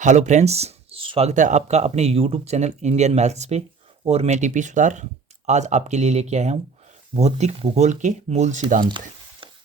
Hello friends. स्वागत है आपका अपने यूट्यूब चैनल इंडियन मैथ्स पे। और मैं टीपी सुतार आज आपके लिए लेके आया हूँ भौतिक भूगोल के मूल सिद्धांत,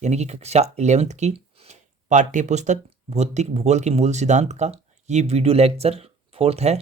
यानी कि कक्षा 11th की पाठ्य पुस्तक भौतिक भूगोल के मूल सिद्धांत का ये वीडियो लेक्चर 4th है,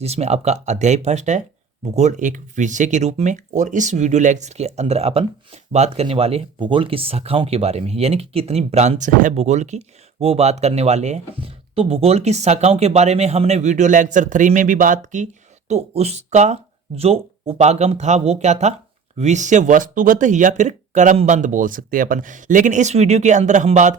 जिसमें आपका अध्याय फर्स्ट है भूगोल एक विषय के रूप में। और इस वीडियो लेक्चर के अंदर अपन बात करने वाले हैं भूगोल की शाखाओं के बारे में, यानी कि कितनी ब्रांच है भूगोल की, वो बात करने वाले हैं। तो भूगोल की शाखाओं के बारे में हमने वीडियो लेक्चर 3 में भी बात की। तो उसका जो उपागम था वो क्या था, विषय वस्तुगत या फिर क्रमबद्ध बोल सकते हैं अपन। लेकिन इस वीडियो के अंदर हम बात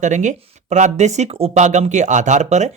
करेंगे प्रादेशिक उपागम के आधार पर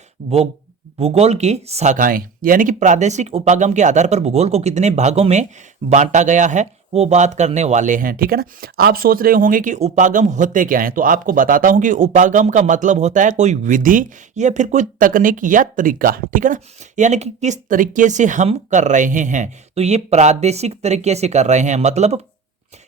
भूगोल की शाखाएं, यानी कि प्रादेशिक उपागम के आधार पर भूगोल को कितने भागों में बांटा गया है वो बात करने वाले हैं। ठीक है ना। आप सोच रहे होंगे कि उपागम होते क्या हैं, तो आपको बताता हूं कि उपागम का मतलब होता है कोई विधि या फिर कोई तकनीक या तरीका। ठीक है ना। यानी कि किस तरीके से हम कर रहे हैं, तो ये प्रादेशिक तरीके से कर रहे हैं, मतलब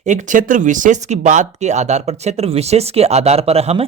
एक क्षेत्र विशेष की बात के आधार पर, क्षेत्र विशेष के आधार पर हम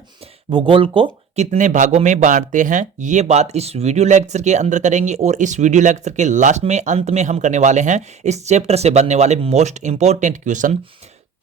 भूगोल को कितने भागों में बांटते हैं, ये बात इस वीडियो लेक्चर के अंदर करेंगे। और इस वीडियो लेक्चर के लास्ट में, अंत में हम करने वाले हैं इस चैप्टर से बनने वाले मोस्ट इंपॉर्टेंट क्वेश्चन।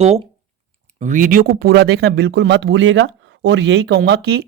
तो वीडियो को पूरा देखना बिल्कुल मत भूलिएगा। और यही कहूंगा कि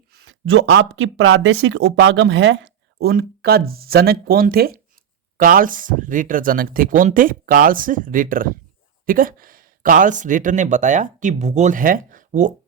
जो आपकी प्रादेशिक उपागम है उनका जनक कौन थे, कार्ल्स रिटर जनक थे। कौन थे? Carl's Ritter. ठीक है। कार्ल्स रिटर ने बताया कि भूगोल है वो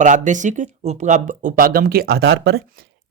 प्रादेशिक उपागम के आधार पर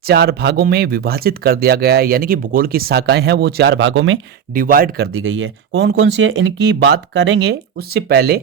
4 भागों में विभाजित कर दिया गया है, यानी कि भूगोल की शाखाएं हैं वो 4 भागों में डिवाइड कर दी गई है। कौन कौन सी है इनकी बात करेंगे, उससे पहले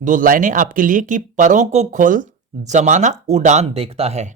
2 लाइनें आपके लिए कि परों को खोल जमाना उड़ान देखता है।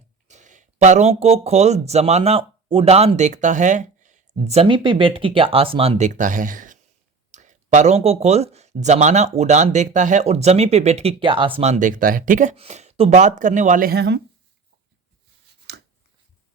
परों को खोल जमाना उड़ान देखता है, जमी पे बैठ के क्या आसमान देखता है। परों को खोल जमाना उड़ान देखता है और जमी पे बैठ के क्या आसमान देखता है। ठीक है। तो बात करने वाले हैं हम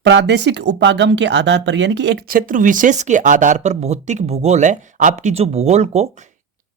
प्रादेशिक उपागम के आधार पर, यानी कि एक क्षेत्र विशेष के आधार पर भौतिक भूगोल है आपकी जो भूगोल को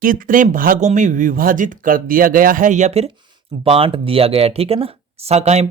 कितने भागों में विभाजित कर दिया गया है या फिर बांट दिया गया है। ठीक है ना। शाखाएं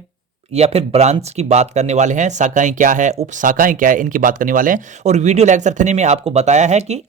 या फिर ब्रांच की बात करने वाले हैं, शाखाएं क्या है, उप शाखाएं क्या है, इनकी बात करने वाले हैं। और वीडियो लेक्चर 3 में आपको बताया है कि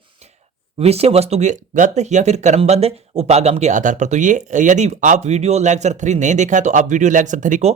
विषय वस्तुगत या फिर क्रमबद्ध उपागम के आधार पर। तो ये यदि आप वीडियो लेक्चर 3 नहीं देखा है तो आप वीडियो लेक्चर 3 को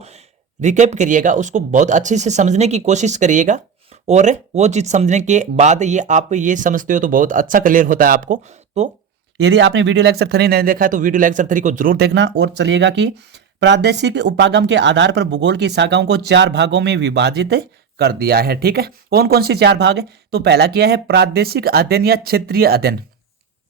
रिकेप करिएगा, उसको बहुत अच्छे से समझने की कोशिश करिएगा। और वो चीज समझने के बाद ये आप ये समझते हो तो बहुत अच्छा क्लियर होता है आपको। तो यदि आपने वीडियो लेक्चर 3 नहीं देखा है तो वीडियो लेक्चर 3 को जरूर देखना। और चलिएगा कि प्रादेशिक उपागम के आधार पर भूगोल की शाखाओं को 4 भागों में विभाजित कर दिया है। ठीक है। कौन कौन से 4 भाग है, तो पहला क्या है, प्रादेशिक अध्ययन या क्षेत्रीय अध्ययन,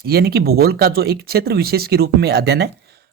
यानी कि भूगोल का जो एक क्षेत्र विशेष के रूप में अध्ययन है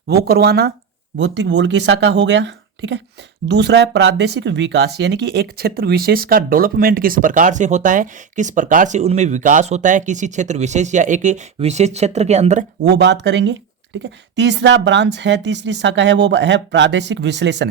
वो करवाना भौतिक भूगोल की शाखा हो गया। ठीक है। दूसरा है प्रादेशिक विकास, यानी कि एक क्षेत्र विशेष का डेवलपमेंट किस प्रकार से होता है, किस प्रकार से उनमें विकास होता है किसी क्षेत्र विशेष या एक विशेष क्षेत्र के अंदर, वो बात करेंगे। ठीक है। तीसरा ब्रांच है, तीसरी शाखा है वो है प्रादेशिक विश्लेषण।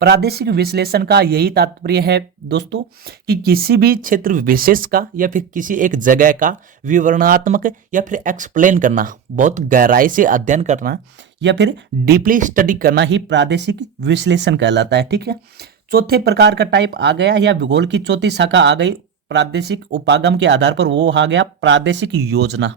प्रादेशिक विश्लेषण का यही तात्पर्य है दोस्तों कि किसी भी क्षेत्र विशेष का या फिर किसी एक जगह का विवरणात्मक या फिर एक्सप्लेन करना, बहुत गहराई से अध्ययन करना या फिर डीपली स्टडी करना ही प्रादेशिक विश्लेषण कहलाता है। ठीक है। चौथे प्रकार का टाइप आ गया या भूगोल की चौथी शाखा आ गई प्रादेशिक उपागम के आधार पर, वो आ गया प्रादेशिक योजना।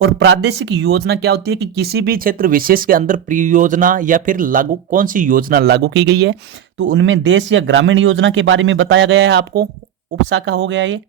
और प्रादेशिक योजना क्या होती है कि किसी भी क्षेत्र विशेष के अंदर परियोजना या फिर लागू कौन सी योजना लागू की गई है, तो उनमें देश या ग्रामीण योजना के बारे में बताया गया है आपको, उपशाखा हो गया ये।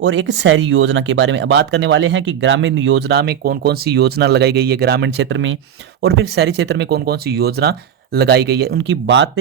और एक शहरी योजना के बारे में बात करने वाले हैं कि ग्रामीण योजना में कौन कौन सी योजना लगाई गई है ग्रामीण क्षेत्र में, और फिर शहरी क्षेत्र में कौन कौन सी योजना लगाई गई है, उनकी बात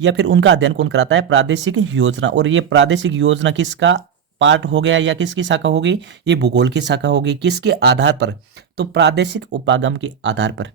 या फिर उनका अध्ययन कौन कराता है, प्रादेशिक योजना। और ये प्रादेशिक योजना किसका पार्ट हो गया या किसकी शाखा होगी, ये भूगोल की शाखा होगी। किसके आधार पर, तो प्रादेशिक उपागम के आधार पर।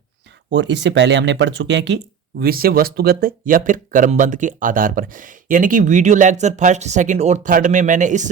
और इससे पहले हमने पढ़ चुके हैं कि विषय वस्तुगत या फिर क्रमबद्ध के आधार पर, यानी कि वीडियो लेक्चर फर्स्ट, सेकंड और थर्ड में मैंने इस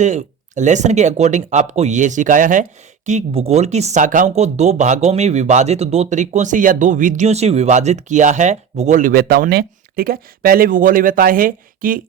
लेसन के अकॉर्डिंग आपको यह सिखाया है कि भूगोल की शाखाओं को 2 भागों में विभाजित, 2 तरीकों से या 2 विधियों से विभाजित किया है भूगोल विवेताओं ने। ठीक है। पहले भूगोल विवेता है कि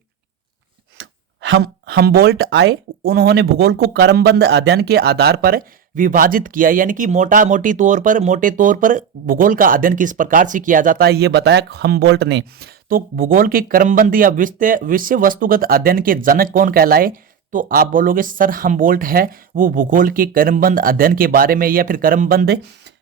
हमबोल्ट आए, उन्होंने भूगोल को क्रमबद्ध अध्ययन के आधार पर विभाजित किया, यानी कि मोटे तौर पर भूगोल का अध्ययन किस प्रकार से किया जाता है ये बताया हमबोल्ट ने। तो भूगोल के क्रमबद्ध या विषय वस्तुगत अध्ययन के जनक कौन कहलाए, तो आप बोलोगे सर हमबोल्ट है वो भूगोल के क्रमबद्ध अध्ययन के बारे में या फिर क्रमबद्ध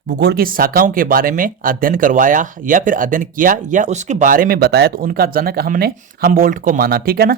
भूगोल की शाखाओं के बारे में अध्ययन करवाया या फिर अध्ययन किया या उसके बारे में बताया, तो उनका जनक हमने हमबोल्ट को माना। ठीक है ना।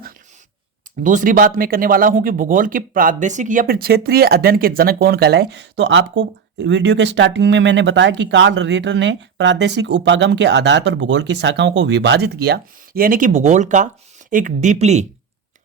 दूसरी बात मैं करने वाला हूं कि भूगोल के प्रादेशिक या फिर क्षेत्रीय अध्ययन के जनक कौन कहलाए। तो आपको वीडियो के स्टार्टिंग में मैंने बताया कि कार्ल रेटर ने प्रादेशिक उपागम के आधार पर भूगोल की शाखाओं को विभाजित किया, यानी कि भूगोल का एक डीपली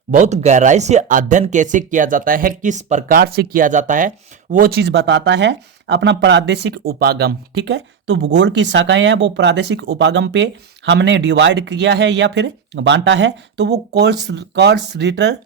बहुत गहराई से अध्ययन कैसे किया जाता है, किस प्रकार से किया जाता है, वो चीज बताता है अपना प्रादेशिक उपागम। ठीक है। तो भूगोल की शाखाएं हैं वो प्रादेशिक उपागम पे हमने डिवाइड किया है या फिर बांटा है, तो वो कार्ल रेटर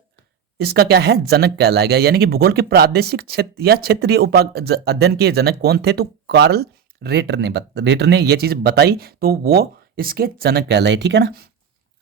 इसका क्या है, जनक कहलाएगा। यानी कि भूगोल के प्रादेशिक क्षेत्र या क्षेत्रीय अध्ययन के जनक कौन थे, तो कार्ल रेटर ने ये चीज बताई, तो वो इसके जनक कहलाए। ठीक है ना।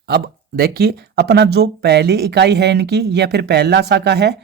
अब देखिए अपना जो पहली इकाई है इनकी या फिर पहला शाखा है,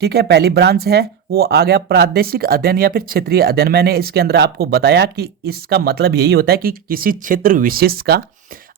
ठीक है, पहली ब्रांच है, वो आ गया प्रादेशिक अध्ययन या फिर क्षेत्रीय अध्ययन। मैंने इसके अंदर आपको बताया कि इसका मतलब यही होता है कि किसी क्षेत्र विशेष का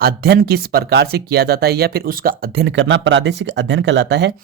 अध्ययन किस प्रकार से किया जाता है या फिर उसका अध्ययन करना प्रादेशिक अध्ययन कहलाता है।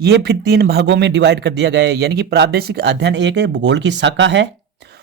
ये फिर 3 भागों में डिवाइड कर दिया गया है, यानी कि प्रादेशिक अध्ययन एक भूगोल की शाखा है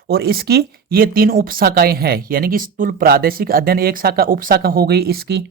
और इसकी ये 3 उप शाखाएं हैं, यानी कि स्थूल प्रादेशिक अध्ययन एक शाखा उप शाखा हो गई इसकी,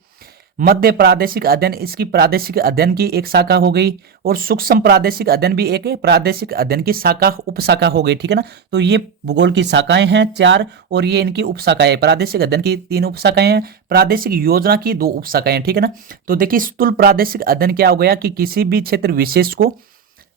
मध्य प्रादेशिक अध्ययन इसकी प्रादेशिक अध्ययन की एक शाखा हो गई, और सूक्ष्म प्रादेशिक अध्ययन भी एक प्रादेशिक अध्ययन की शाखा उप शाखा हो गई। ठीक है ना। तो ये भूगोल की शाखाएं हैं 4 और ये इनकी उप शाखाएं, प्रादेशिक अध्ययन की 3 उप शाखाएं हैं, प्रादेशिक योजना की 2 उप शाखाएं। ठीक है ना। तो देखिए स्थूल प्रादेशिक अध्ययन क्या हो गया कि किसी भी क्षेत्र विशेष को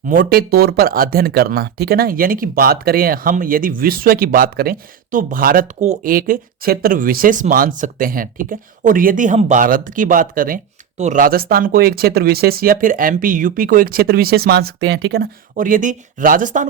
मोटे तौर पर अध्ययन करना। ठीक है ना। यानी कि बात करें हम यदि विश्व की बात करें तो भारत को एक क्षेत्र विशेष मान सकते हैं। ठीक है। और यदि हम भारत की बात करें तो राजस्थान को एक क्षेत्र विशेष या फिर एमपी यूपी को एक क्षेत्र विशेष मान सकते हैं। ठीक है ना। और यदि राजस्थान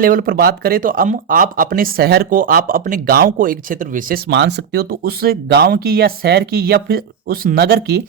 लेवल पर बात करें तो आप अपने शहर को, आप अपने गांव को एक क्षेत्र विशेष मान सकते हो। तो उस गांव की या शहर की या फिर उस नगर की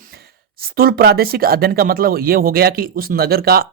स्थूल प्रादेशिक अध्ययन का मतलब यह हो गया कि उस नगर का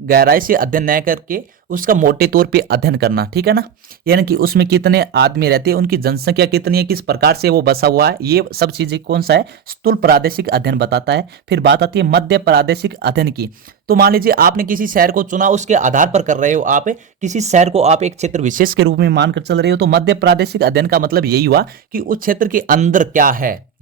गहराई से अध्ययन न करके उसका मोटे तौर पे अध्ययन करना। ठीक है ना। यानी कि उसमें कितने आदमी रहते हैं, उनकी जनसंख्या कितनी है, किस प्रकार से वो बसा हुआ है, ये सब चीजें कौन सा है, स्थूल प्रादेशिक अध्ययन बताता है। फिर बात आती है मध्य प्रादेशिक अध्ययन की। तो मान लीजिए आपने किसी शहर को चुना, उसके आधार पर कर रहे हो, आप किसी शहर को आप एक क्षेत्र विशेष के रूप में मानकर चल रहे हो, तो मध्य प्रादेशिक अध्ययन का मतलब यही हुआ कि उस क्षेत्र के अंदर क्या है,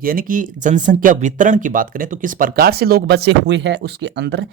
यानी कि जनसंख्या वितरण की बात करें तो किस प्रकार से लोग बसे हुए हैं उसके अंदर,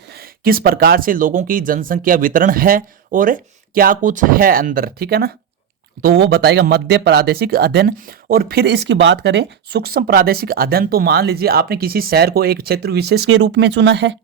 किस प्रकार से लोगों की जनसंख्या वितरण है और क्या कुछ है अंदर। ठीक है ना। तो वो बताएगा मध्य प्रादेशिक अध्ययन। और फिर इसकी बात करें सूक्ष्म प्रादेशिक अध्ययन, तो मान लीजिए आपने किसी शहर को एक क्षेत्र विशेष के रूप में चुना है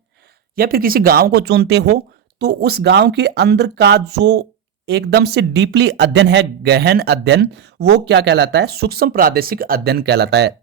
या फिर किसी गांव को चुनते हो, तो उस गांव के अंदर का जो एकदम से डीपली अध्ययन है, गहन अध्ययन, वो क्या कहलाता है, सूक्ष्म प्रादेशिक अध्ययन कहलाता है।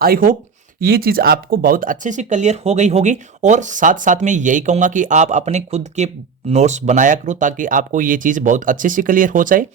आई होप ये चीज आपको बहुत अच्छे से क्लियर हो गई होगी। और साथ साथ में यही कहूंगा कि आप अपने खुद के नोट्स बनाया करो ताकि आपको ये चीज बहुत अच्छे से क्लियर हो जाए।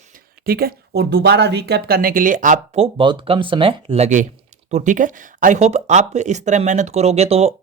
ठीक है। और दोबारा रिकैप करने के लिए आपको बहुत कम समय लगे। तो ठीक है, आई होप आप इस तरह मेहनत करोगे तो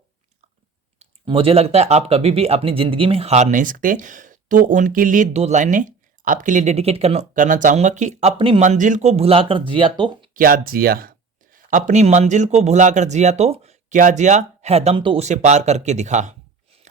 मुझे लगता है आप कभी भी अपनी जिंदगी में हार नहीं सकते। तो उनके लिए 2 लाइनें आपके लिए डेडिकेट करना चाहूंगा कि अपनी मंजिल को भुलाकर जिया तो क्या जिया, अपनी मंजिल को भुलाकर जिया तो क्या जिया, है दम तो उसे पार करके दिखा।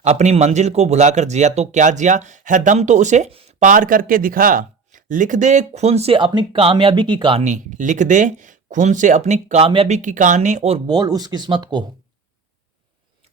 अपनी मंजिल को भुलाकर जिया तो क्या जिया, है दम तो उसे पार करके दिखा। लिख दे खून से अपनी कामयाबी की कहानी, लिख दे खून से अपनी कामयाबी की कहानी और बोल उस किस्मत को,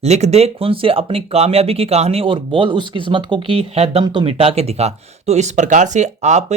लिख दे खून से अपनी कामयाबी की कहानी और बोल उस किस्मत को कि है दम तो मिटा के दिखा। तो इस प्रकार से आप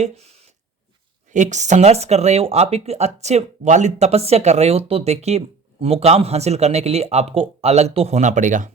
एक संघर्ष कर रहे हो, आप एक अच्छे वाली तपस्या कर रहे हो, तो देखिए मुकाम हासिल करने के लिए आपको अलग तो होना पड़ेगा।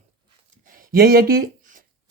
यही है कि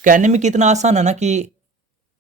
कहने में कितना आसान है ना कि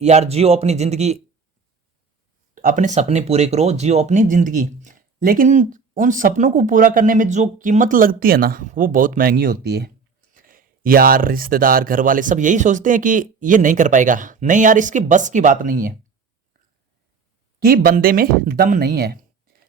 यार जियो अपनी जिंदगी, अपने सपने पूरे करो, जियो अपनी जिंदगी, लेकिन उन सपनों को पूरा करने में जो कीमत लगती है ना वो बहुत महंगी होती है। यार रिश्तेदार घर वाले सब यही सोचते हैं कि ये नहीं कर पाएगा, नहीं यार इसके बस की बात नहीं है, कि बंदे में दम नहीं है।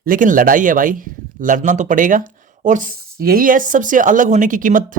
लेकिन लड़ाई है भाई, लड़ना तो पड़ेगा। और यही है सबसे अलग होने की कीमत,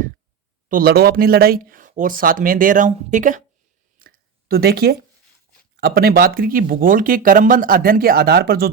तो लड़ो अपनी लड़ाई और साथ में दे रहा हूं। ठीक है। तो देखिए अपने बात करी कि भूगोल के क्रमबद्ध अध्ययन के आधार पर जो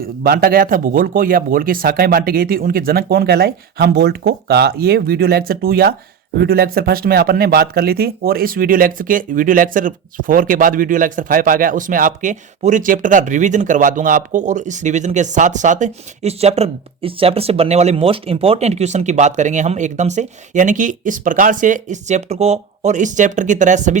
बांटा गया था भूगोल को, या भूगोल की शाखाएं बांटी गई थी, उनके जनक कौन कहलाए, हमबोल्ट को कहा। ये वीडियो लेक्चर 2 या वीडियो लेक्चर फर्स्ट में अपन ने बात कर ली थी, और इस वीडियो लेक्चर 4 के बाद वीडियो लेक्चर 5 आ गया, उसमें आपके पूरे चैप्टर का रिवीजन करवा दूंगा आपको, और इस रिवीजन के साथ साथ इस चैप्टर से बनने वाले मोस्ट इंपॉर्टेंट क्वेश्चन की बात करेंगे हम एकदम से, यानी कि इस प्रकार से इस चैप्टर को और इस चैप्टर की तरह सभी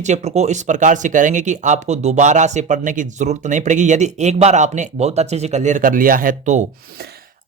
चैप्टर को इस प्रकार से करेंगे कि आपको दोबारा से पढ़ने की जरूरत नहीं पड़ेगी, यदि एक बार आपने बहुत अच्छे से क्लियर कर लिया है तो।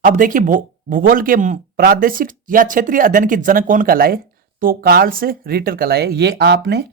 अब देखिए भूगोल के प्रादेशिक या क्षेत्रीय अध्ययन के जनक कौन कहलाए, तो कार्ल्स रिटर कहलाए। ये आपने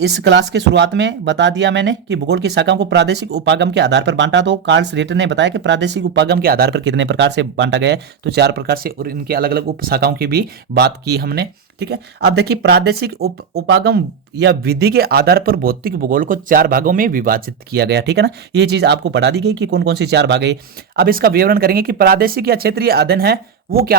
इस क्लास के शुरुआत में बता दिया मैंने कि भूगोल की शाखाओं को प्रादेशिक उपागम के आधार पर बांटा, तो कार्ल्स रिटर ने बताया कि प्रादेशिक उपागम के आधार पर कितने प्रकार से बांटा गया है, तो 4 प्रकार से, और इनके अलग अलग उप शाखाओं की भी बात की हमने। ठीक है, अब देखिए प्रादेशिक उपागम या विधि के आधार पर भौतिक भूगोल को 4 भागों में विभाजित किया गया। ठीक है ना, ये चीज आपको पढ़ा दी गई कि कौन कौन सी 4 भाग है। अब इसका विवरण करेंगे कि प्रादेशिक या क्षेत्रीय अध्ययन है वो क्या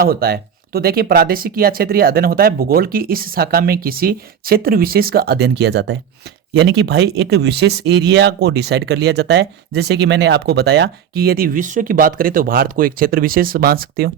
होता है। तो देखिए प्रादेशिक या क्षेत्रीय अध्ययन होता है भूगोल की इस शाखा में किसी क्षेत्र विशेष का अध्ययन किया जाता है, यानी कि भाई एक विशेष एरिया को डिसाइड कर लिया जाता है। जैसे कि मैंने आपको बताया कि यदि विश्व की बात करें तो भारत को एक क्षेत्र विशेष मान सकते हो,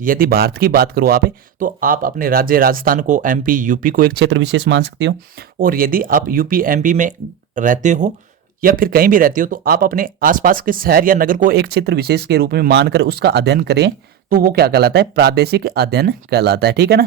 यदि भारत की बात करो आप तो आप अपने राज्य राजस्थान को, एमपी यूपी को एक क्षेत्र विशेष मान सकते हो, और यदि आप यूपी एमपी में रहते हो या फिर कहीं भी रहते हो तो आप अपने आसपास के शहर या नगर को एक क्षेत्र विशेष के रूप में मानकर उसका अध्ययन करें, तो वो क्या कहलाता है, प्रादेशिक अध्ययन कहलाता है। ठीक है ना,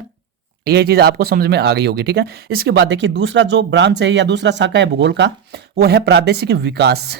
ये चीज आपको समझ में आ गई होगी। ठीक है, इसके बाद देखिए दूसरा जो ब्रांच है या दूसरा शाखा है भूगोल का, वो है प्रादेशिक विकास,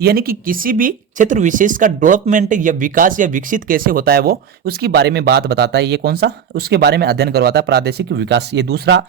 यानी कि किसी भी क्षेत्र विशेष का डेवलपमेंट या विकास या विकसित कैसे होता है वो उसकी बारे में बात बताता है। ये कौन सा, उसके बारे में अध्ययन करवाता है प्रादेशिक विकास, ये दूसरा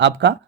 आपका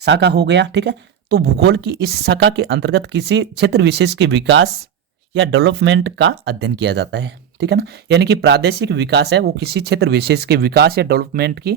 शाखा हो गया। ठीक है, तो भूगोल की इस शाखा के अंतर्गत किसी क्षेत्र विशेष के विकास या डेवलपमेंट का अध्ययन किया जाता है। ठीक है ना, यानी कि प्रादेशिक विकास है वो किसी क्षेत्र विशेष के विकास या डेवलपमेंट की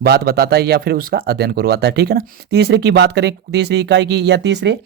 बात बताता है या फिर उसका अध्ययन करवाता है। ठीक है ना, तीसरे की बात करें, तीसरी इकाई की या तीसरे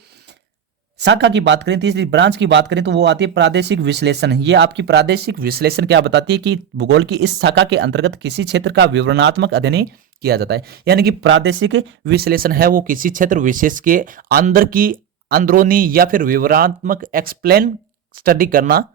शाखा की बात करें, तीसरी ब्रांच की बात करें तो वो आती है प्रादेशिक विश्लेषण। ये आपकी प्रादेशिक विश्लेषण क्या बताती है कि भूगोल की इस शाखा के अंतर्गत किसी क्षेत्र का विवरणात्मक अध्ययन किया जाता है, यानी कि प्रादेशिक विश्लेषण है वो किसी क्षेत्र विशेष के अंदर की अंदरूनी या फिर विवरणात्मक एक्सप्लेन स्टडी करना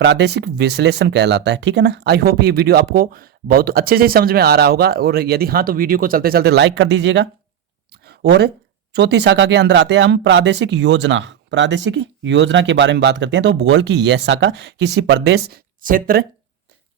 प्रादेशिक विश्लेषण कहलाता है। ठीक है ना, आई होप ये वीडियो आपको बहुत अच्छे से समझ में आ रहा होगा, और यदि हाँ तो वीडियो को चलते चलते लाइक कर दीजिएगा। और चौथी शाखा के अंदर आते हैं हम प्रादेशिक योजना। प्रादेशिक योजना के बारे में बात करते हैं, तो भूगोल की यह शाखा किसी प्रदेश क्षेत्र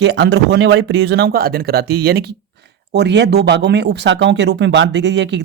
के अंदर होने वाली परियोजनाओं का अध्ययन कराती है, यानी कि, और यह 2 भागों में उप शाखाओं के रूप में बांट दी गई है कि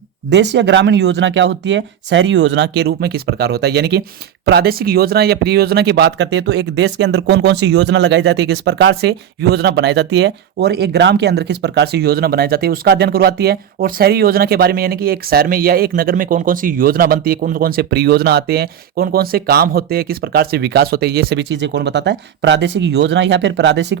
देश या ग्रामीण योजना क्या होती है, शहरी योजना के रूप में किस प्रकार होता है। यानी कि प्रादेशिक योजना या परियोजना की बात करते हैं तो एक देश के अंदर कौन कौन सी योजना लगाई जाती है, किस प्रकार से योजना बनाई जाती है, और एक ग्राम के अंदर किस प्रकार से योजना बनाई जाती है उसका अध्ययन करवाती है। और शहरी योजना के बारे में, यानी कि एक शहर में या एक नगर में कौन कौन सी योजना बनती है, कौन कौन से परियोजना आते हैं, कौन कौन से काम होते हैं, किस प्रकार से विकास होते हैं, ये सभी चीजें कौन बताता है, प्रादेशिक योजना या फिर प्रादेशिक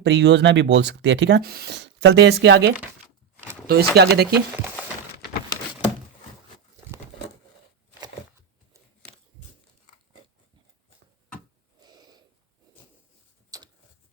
परियोजना भी बोल सकती है। ठीक है, चलते हैं इसके आगे। तो इसके आगे देखिए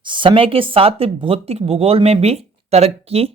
समय के साथ भौतिक भूगोल में भी तरक्की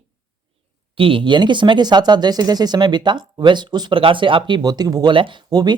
की, यानी कि समय के साथ साथ जैसे जैसे समय बीता वैसे उस प्रकार से आपकी भौतिक भूगोल है वो भी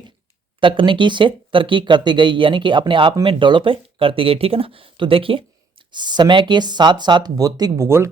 तकनीकी से तरक्की करती गई, यानी कि अपने आप में डेवलप करती गई। ठीक है ना, तो देखिए समय के साथ साथ भौतिक भूगोल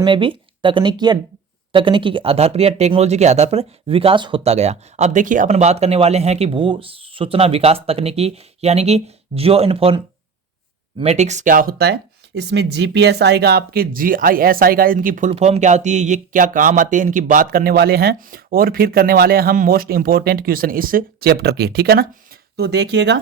में भी तकनीकी के आधार पर या टेक्नोलॉजी के आधार पर विकास होता गया। अब देखिए अपन बात करने वाले हैं कि भू सूचना विकास तकनीकी, यानी कि जियो इन्फॉर्मेटिक्स क्या होता है। इसमें जीपीएस आएगा, आपके जीआईएस आएगा, इनकी फुल फॉर्म क्या होती है, ये क्या काम आते हैं, इनकी बात करने वाले हैं, और फिर करने वाले हैं हम मोस्ट इंपॉर्टेंट क्वेश्चन इस चैप्टर के। ठीक है ना, तो देखिएगा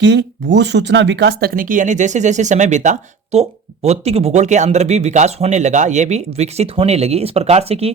कि भू सूचना विकास तकनीकी, यानी जैसे जैसे समय बीता तो भौतिक भूगोल के अंदर भी विकास होने लगा, यह भी विकसित होने लगी इस प्रकार से कि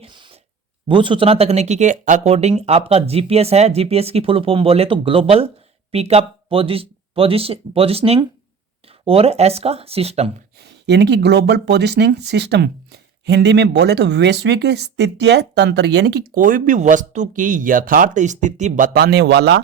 भू सूचना तकनीकी के अकॉर्डिंग आपका जीपीएस है, जीपीएस की फुल फॉर्म बोले तो ग्लोबल पिकअप पोजिशनिंग और एस का सिस्टम, यानी कि ग्लोबल पोजिशनिंग सिस्टम, हिंदी में बोले तो वैश्विक स्थितीय तंत्र, यानी कि कोई भी वस्तु की यथार्थ स्थिति बताने वाला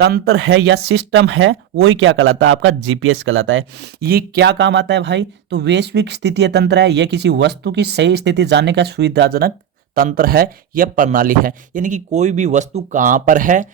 तंत्र है या सिस्टम है, वही क्या कहलाता है, आपका जीपीएस कहलाता है। ये क्या काम आता है भाई, तो वैश्विक स्थितीय तंत्र है, यह किसी वस्तु की सही स्थिति जानने का सुविधाजनक तंत्र है या प्रणाली है, यानी कि कोई भी वस्तु कहां पर है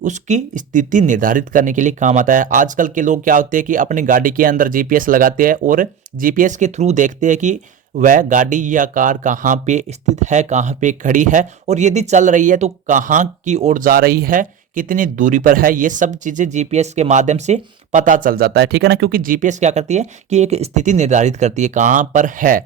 उसकी स्थिति निर्धारित करने के लिए काम आता है। आजकल के लोग क्या होते हैं कि अपनी गाड़ी के अंदर जीपीएस लगाते हैं और जीपीएस के थ्रू देखते हैं कि वह गाड़ी या कार कहाँ पे स्थित है, कहाँ पे खड़ी है, और यदि चल रही है तो कहाँ की ओर जा रही है, कितनी दूरी पर है, ये सब चीजें जीपीएस के माध्यम से पता चल जाता है, ठीक है ना। क्योंकि जीपीएस क्या करती है कि एक स्थिति निर्धारित करती है कहाँ पर है।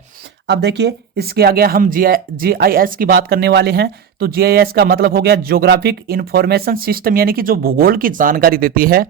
अब देखिए इसके आगे हम जीआईएस की बात करने वाले हैं। तो जीआईएस का मतलब हो गया ज्योग्राफिक इंफॉर्मेशन सिस्टम, यानी कि जो भूगोल की जानकारी देती है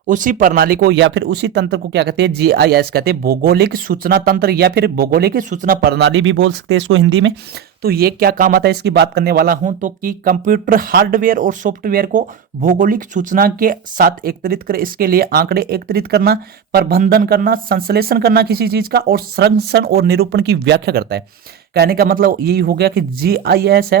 उसी प्रणाली को या फिर उसी तंत्र को क्या कहते हैं, जीआईएस कहते हैं। भौगोलिक सूचना तंत्र या फिर भौगोलिक सूचना प्रणाली भी बोल सकते हैं इसको हिंदी में। तो ये क्या काम आता है इसकी बात करने वाला हूं। तो कि कंप्यूटर हार्डवेयर और सॉफ्टवेयर को भौगोलिक सूचना के साथ एकत्रित कर इसके लिए आंकड़े एकत्रित करना, प्रबंधन करना, संश्लेषण करना किसी चीज का, और संरक्षण और निरूपण की व्याख्या करता है। कहने का मतलब यही हो गया कि जीआईएस है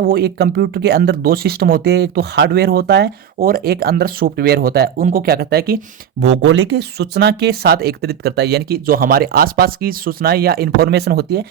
वो एक कंप्यूटर के अंदर दो सिस्टम होते हैं, एक तो हार्डवेयर होता है और एक अंदर सॉफ्टवेयर होता है। उनको क्या कहता है कि भौगोलिक सूचना के साथ एकत्रित करता है, यानी कि जो हमारे आसपास की सूचनाएं या इंफॉर्मेशन होती है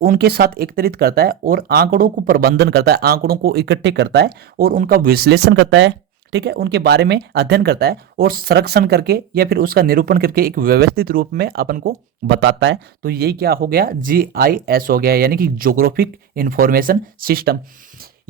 उनके साथ एकत्रित करता है, और आंकड़ों को प्रबंधन करता है, आंकड़ों को इकट्ठे करता है और उनका विश्लेषण करता है, ठीक है, उनके बारे में अध्ययन करता है और संरक्षण करके या फिर उसका निरूपण करके एक व्यवस्थित रूप में अपन को बताता है। तो यही क्या हो गया, जीआईएस हो गया, यानी कि ज्योग्राफिक इंफॉर्मेशन सिस्टम।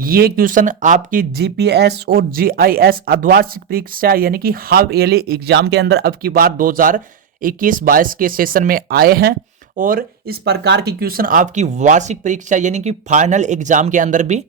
ये क्वेश्चन आपकी जीपीएस और जीआईएस अर्धवार्षिक परीक्षा यानी कि हाफ ईयरली एग्जाम के अंदर अब की बार 2021-22 के सेशन में आए हैं, और इस प्रकार की क्वेश्चन आपकी वार्षिक परीक्षा यानी कि फाइनल एग्जाम के अंदर भी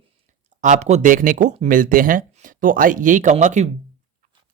आपको देखने को मिलते हैं। तो यही कहूंगा कि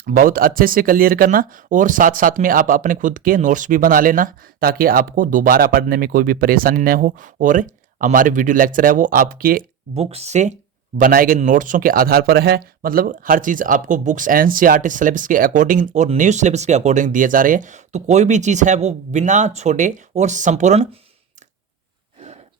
बहुत अच्छे से क्लियर करना, और साथ साथ में आप अपने खुद के नोट्स भी बना लेना ताकि आपको दोबारा पढ़ने में कोई भी परेशानी न हो। और हमारे वीडियो लेक्चर है वो आपके बुक्स से बनाए गए नोट्सों के आधार पर है, मतलब हर चीज आपको बुक्स एनसीईआरटी सिलेबस के अकॉर्डिंग और न्यू सिलेबस के अकॉर्डिंग दिए जा रहे हैं। तो कोई भी चीज है वो बिना छोड़े और संपूर्ण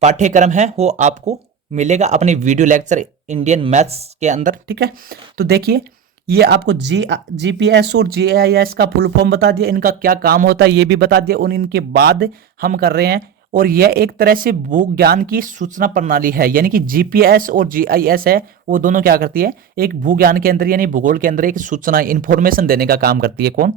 पाठ्यक्रम है वो आपको मिलेगा अपने वीडियो लेक्चर इंडियन मैथ्स के अंदर, ठीक है। तो देखिए ये आपको जीपीएस और जीआईएस का फुल फॉर्म बता दिया, इनका क्या काम होता है ये भी बता दिया, और इनके बाद हम कर रहे हैं, और यह एक तरह से भूज्ञान की सूचना प्रणाली है, यानी कि जीपीएस और जीआईएस है वो दोनों क्या करती है, एक भूज्ञान के अंदर यानी भूगोल के अंदर एक सूचना इंफॉर्मेशन देने का काम करती है। कौन,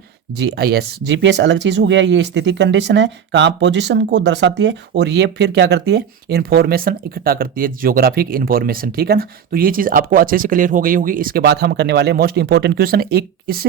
जीआईएस। जीपीएस अलग चीज हो गया, ये स्थिति कंडीशन है, कहाँ पोजीशन को दर्शाती है, और ये फिर क्या करती है, इंफॉर्मेशन इकट्ठा करती है, ज्योग्राफिक इंफॉर्मेशन, ठीक है ना। तो ये चीज आपको अच्छे से क्लियर हो गई होगी। इसके बाद हम करने वाले मोस्ट इंपॉर्टेंट क्वेश्चन एक इस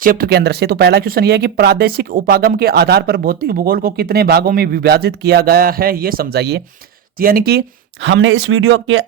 चैप्टर के अंदर से। तो पहला क्वेश्चन ये है कि प्रादेशिक उपागम के आधार पर भौतिक भूगोल को कितने भागों में विभाजित किया गया है, ये समझाइए। तो यानी कि हमने इस वीडियो के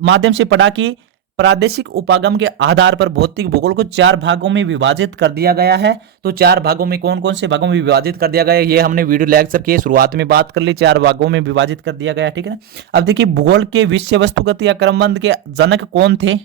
माध्यम से पढ़ा कि प्रादेशिक उपागम के आधार पर भौतिक भूगोल को 4 भागों में विभाजित कर दिया गया है। तो 4 भागों में कौन कौन से भागों में विभाजित कर दिया गया है ये हमने वीडियो लेक्चर के शुरुआत में बात कर ली, 4 भागों में विभाजित कर दिया गया, ठीक है ना। अब देखिए भूगोल के विषय वस्तुगत या क्रमबंध के जनक कौन थे।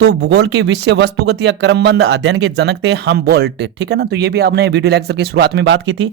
तो भूगोल के विषय वस्तुगत या क्रमबद्ध अध्ययन के जनक थे हमबोल्ट, ठीक है ना। तो ये भी आपने वीडियो लेक्चर की शुरुआत में बात की थी।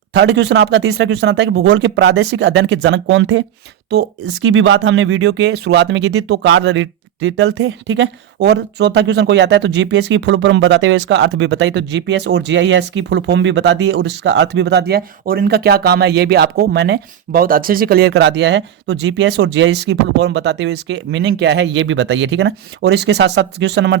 थर्ड क्वेश्चन आपका, तीसरा क्वेश्चन आता है कि भूगोल के प्रादेशिक अध्ययन के जनक कौन थे। तो इसकी भी बात हमने वीडियो के शुरुआत में की थी, तो कार्ल रिटल थे, ठीक है। और चौथा क्वेश्चन कोई आता है तो जीपीएस की फुल फॉर्म बताते हुए इसका अर्थ भी बताइए। तो जीपीएस और जीआईएस की फुल फॉर्म भी बता दी और इसका अर्थ भी बता दिया है, और इनका क्या काम है ये भी आपको मैंने बहुत अच्छे से क्लियर करा दिया है। तो जीपीएस और जीआईएस की फुल फॉर्म बताते हुए इसके मीनिंग क्या है ये भी बताइए, ठीक है ना। और इसके साथ साथ क्वेश्चन नंबर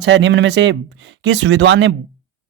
6, निम्न में से किस विद्वान ने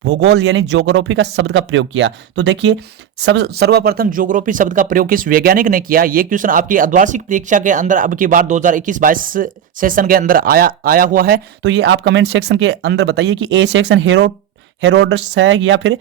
भूगोल यानी ज्योग्राफी का शब्द का प्रयोग किया। तो देखिए सर्वप्रथम ज्योग्राफी शब्द का प्रयोग किस वैज्ञानिक ने किया। ये क्वेश्चन आपकी अर्धवार्षिक परीक्षा के अंदर अब की बार 2021-22 सेशन के अंदर आया हुआ है। तो ये आप कमेंट सेक्शन के अंदर बताइए कि ए सेक्शन हेरोडस है, या फिर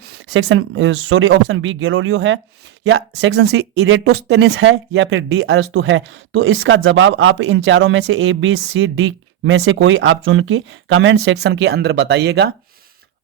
ऑप्शन बी गैलीलियो है, या सेक्शन सी इरेटोस्थेनिस है, या फिर डी अरस्तु है। तो इसका जवाब आप इन चारों में से ए बी सी डी में से कोई आप चुन के कमेंट सेक्शन के अंदर बताइएगा।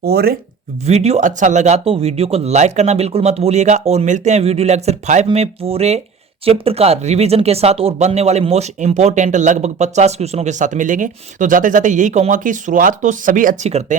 और वीडियो अच्छा लगा तो वीडियो को लाइक करना बिल्कुल मत भूलिएगा, और मिलते हैं वीडियो लेक्चर 5 में पूरे चैप्टर का रिवीजन के साथ और बनने वाले मोस्ट इंपॉर्टेंट लगभग 50 क्वेश्चनों के साथ मिलेंगे। तो जाते जाते यही कहूंगा कि शुरुआत तो सभी अच्छी करते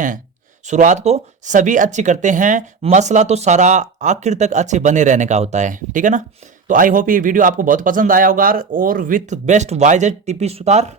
हैं, मसला तो सारा आखिर तक अच्छे बने रहने का होता है, ठीक है ना। तो आई होप ये वीडियो आपको बहुत पसंद आया होगा, और विथ बेस्ट वाइज टिपी सुतार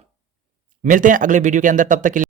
मिलते हैं अगले वीडियो के अंदर, तब तक के लिए।